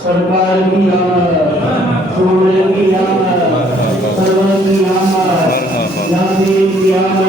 सरकार की आमद, सोने की आमद, सरवर की आमद, यासीन की आमद,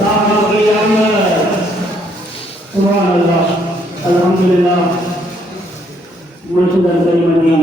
ताहा की आमद। सुभान अल्लाह, अल्हम्दुलिल्लाह। मुर्शिद करीम जी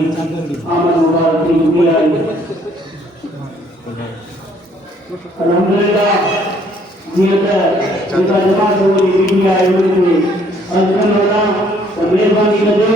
आमद मुबारक की दुआ है। अल्हम्दुलिल्लाह जियत जिता जमात होई मीडिया आयोजन अल्हम्दुलिल्लाह मेहरबानी कजो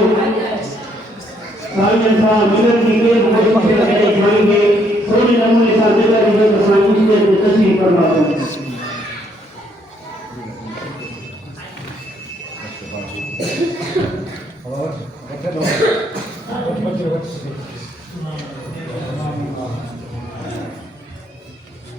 साईं सा मिलन की के कोशिश करे खाएंगे थोड़ी नमूने सा जगह जो साईं से तस्वीर फरमाते हैं।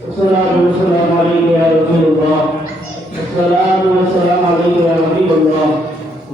अस्सलाम वालेकुम या रसूलुल्लाह, अस्सलाम वालेकुम या हबीबल्लाह,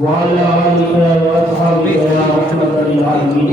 व अला आलिहि व अस्हाबिहि या रहमतल लिल आलमीन।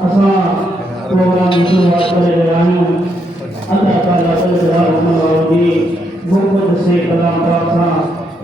असा प्रोग्राम की शुरुआत कर रहे हैं। अल्लाह ताला तआला रहमतुल्लाह मोहम्मद से कलाम का था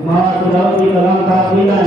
मात दावी कलाम का बिना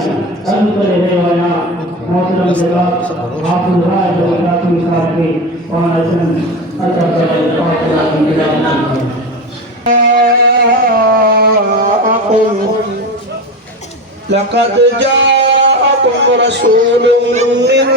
अन करे है वया मोहतरम जनाब आप राय जो काफी सारे और ऐसे अल्लाह ताला की बिना लक़द जाअकुम रसूलुम मिन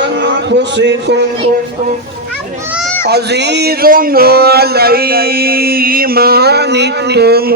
अनफुसिकुम अज़ीज़ुन अलैहि मा अनित्तुम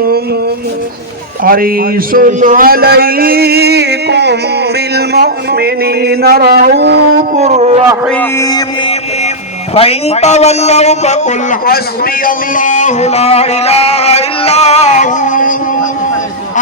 हरीसुन अलैकुम बिल मुमिनीना रऊफ़ुर रहीम। फ़इन तवल्लव फ़क़ुल हस्बियल्लाहु ला इलाहा इल्ला हु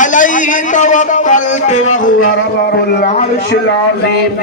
अलैहि तवक्कलतु व हुवा रब्बुल अर्शिल अज़ीम।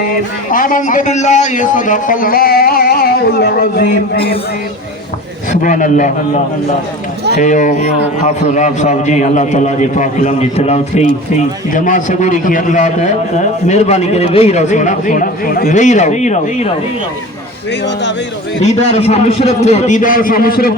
आमन्तु बिल्लाहि सदक़ल्लाहुल अज़ीम। सुभान अल्लाह। हे हाफिज़ राब साहब जी अल्लाह ताला जी पाक कलाम जी तिलावत की जमात से गोरी की अल्लाह मेहरबानी करे वेही रहो सोना वेही रहो दीदार सा मुशरफ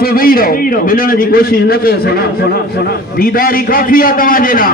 थे वेही रहो मिलण जी कोशिश न कयो सोना दीदार ही काफी आ तवाजे ना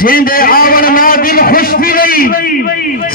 जेंदे आवण ना दिल खुश थी वई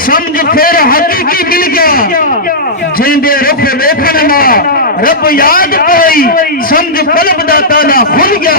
समझ फिर हकीकी मिल गया जेंदे रुख देखण ना रब याद पई समझ कल्ब दा ताला खुल गया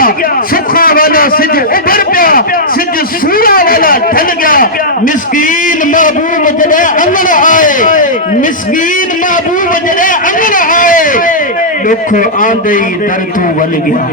सुखा वाला सिज उभर पिया सिज सूरा वाला ढल गया मिस्कीन महबूब जड़े अंगण आए मिस्कीन महबूब जड़े अंगण आए दुख आंदे दर तू वल गया।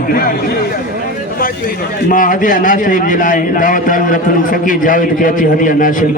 मां हदिया नाशरीफ जिलाए दावत रखन फकीर जावेद के अति हदिया नाशरीफ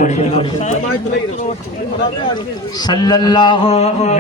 सल्लल्लाहु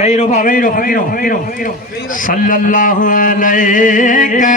गैरो फकीरो सल्लल्लाहु अलैका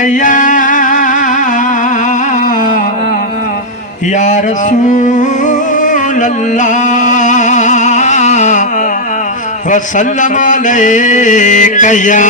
या रसूल अल्लाह व सल्लम अलैका या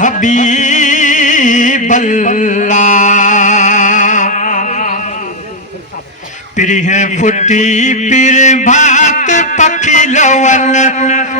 हबीब पिरह फुटी पिर भात पखी लवल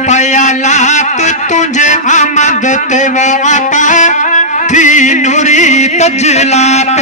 पयालात तुझे आमद ते वो आता थी नूरी तजलात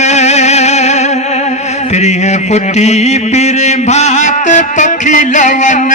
पिरह फुटी पिर भात पखी लवन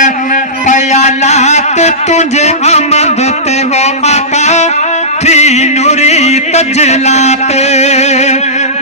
पयालात तुझे आमद ते वो आता थी नूरी तजलात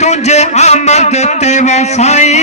तुझे आमद ते वो साई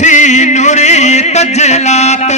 थी नूरी तजलात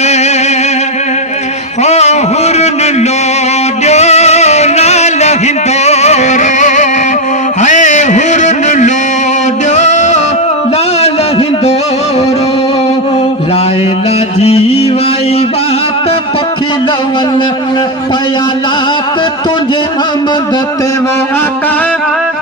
हो हुरन लोड्यो लाल हिंदोरो है हुरन लोड्यो लाल हिंदोरो लायला जीवाई बात पखी लवल पयालात तुझे आमद ते वो आका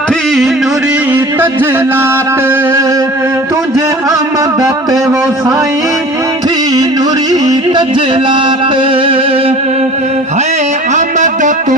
थी नूरी तजलात तुझे आमदत वो साईं थी नूरी तजलात है आमद तू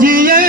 जिए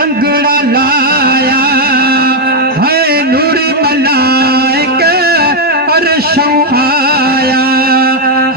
रंगड़ा लाया है नूर मलाइका अरशों आया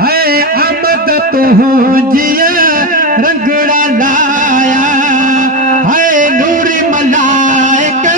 है आमद तू जिए रंगड़ा लाया है नूर मलाइका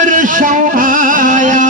अरशों आया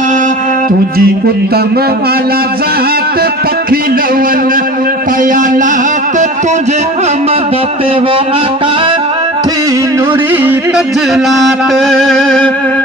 तुझी उत्तम आला जात पखी लवन पयालात तुझे आमद पे वो आता थी नूरी तजलात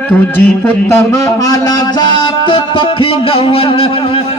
तुझी उत्तम आला जात पखी लवन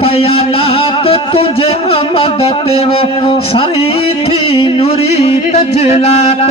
पयालात तुझे आमद पे वो साईं थी नूरी तजलात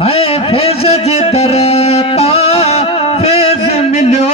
है फैज़ दरता फैज़ मिलो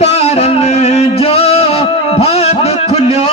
पारन जो भाग खुलियो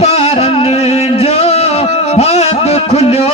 पारन जो भाग खुलियो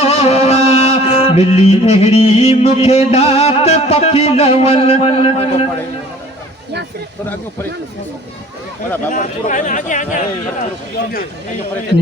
मिली अहिड़ी मूंखे दात पखी लवल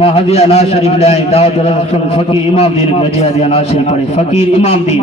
महादी अनाज शरीफ लाए दाऊद रसूल फकीर इमाम दीन गजे हदी अनाज शरीफ पढ़े फकीर इमाम दीन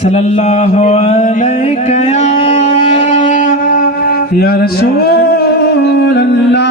सल्लल्लाहु अलैका या रसूल अल्लाह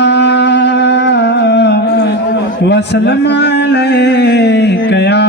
वसल्लम अलैका या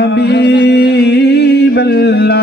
हबीब अल्लाह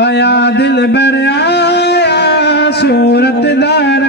आया दिल बर आया सूरत दार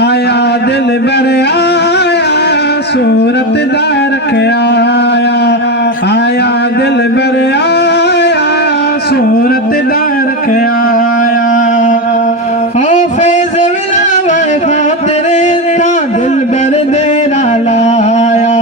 आया दिल बर आया सूरत दार आया दिल बर आया सूरत दार आया ओ फैज़ विलावर खातिरे ता दिल बर देरा लाया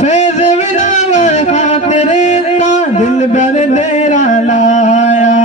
फैज़ विलावर खातिरे ता दिल बर देरा लाया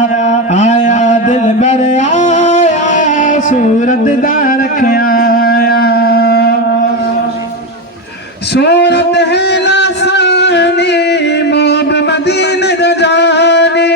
आया दिल बर आया सूरत दार आया सूरत है लासानी मोब मदीन रजानी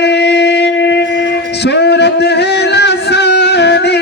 सूरत है लासानी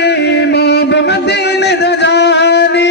मोब मदीन रजानी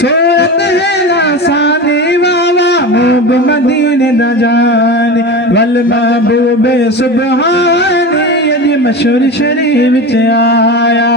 सूरत है लासानी वावा मोब मदीन रजानी वल महबूब सुबहानी यदि मशहूर शरीफ आया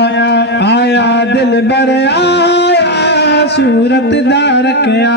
आया दिल बर आया सूरत दार आया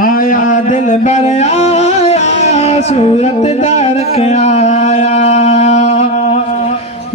आया दिल बर आया सूरत दार आया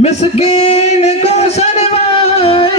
मिस्कीन को सनवा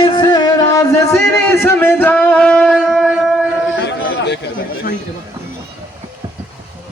इस राज से नहीं समझाए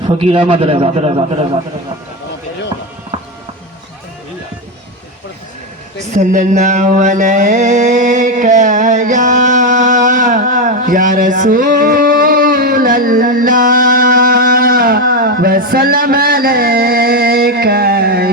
फकीर अहमद रजा सल्लल्लाहु अलैका या रसूल अल्लाह वसल्लम अलैका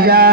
या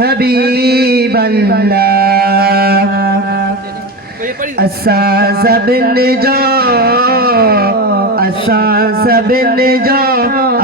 हबीब अल्लाह असा सबन जो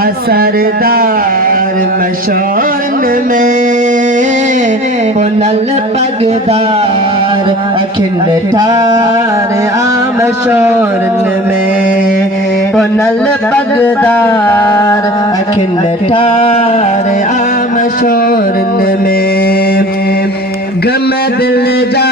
असरदार मशोरन में पुनल पगदार अखिल ठार आम शोरन में पुनल पगदार अखिल ठार आम शोरन में गम दिल जा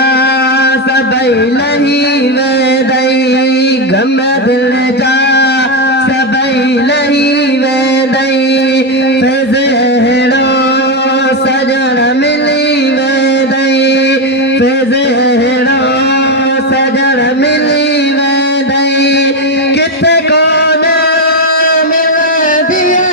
सबई नहीं वेदई गम दिल जा सबई नहीं वेदई फैज़ेड़ो सजन मिली वेदई फैज़ेड़ो सजन मिली वेदई किथे कोन मिल दिए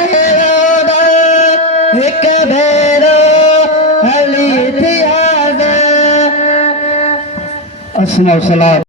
एक भेरो हली थिया अस्मा सलात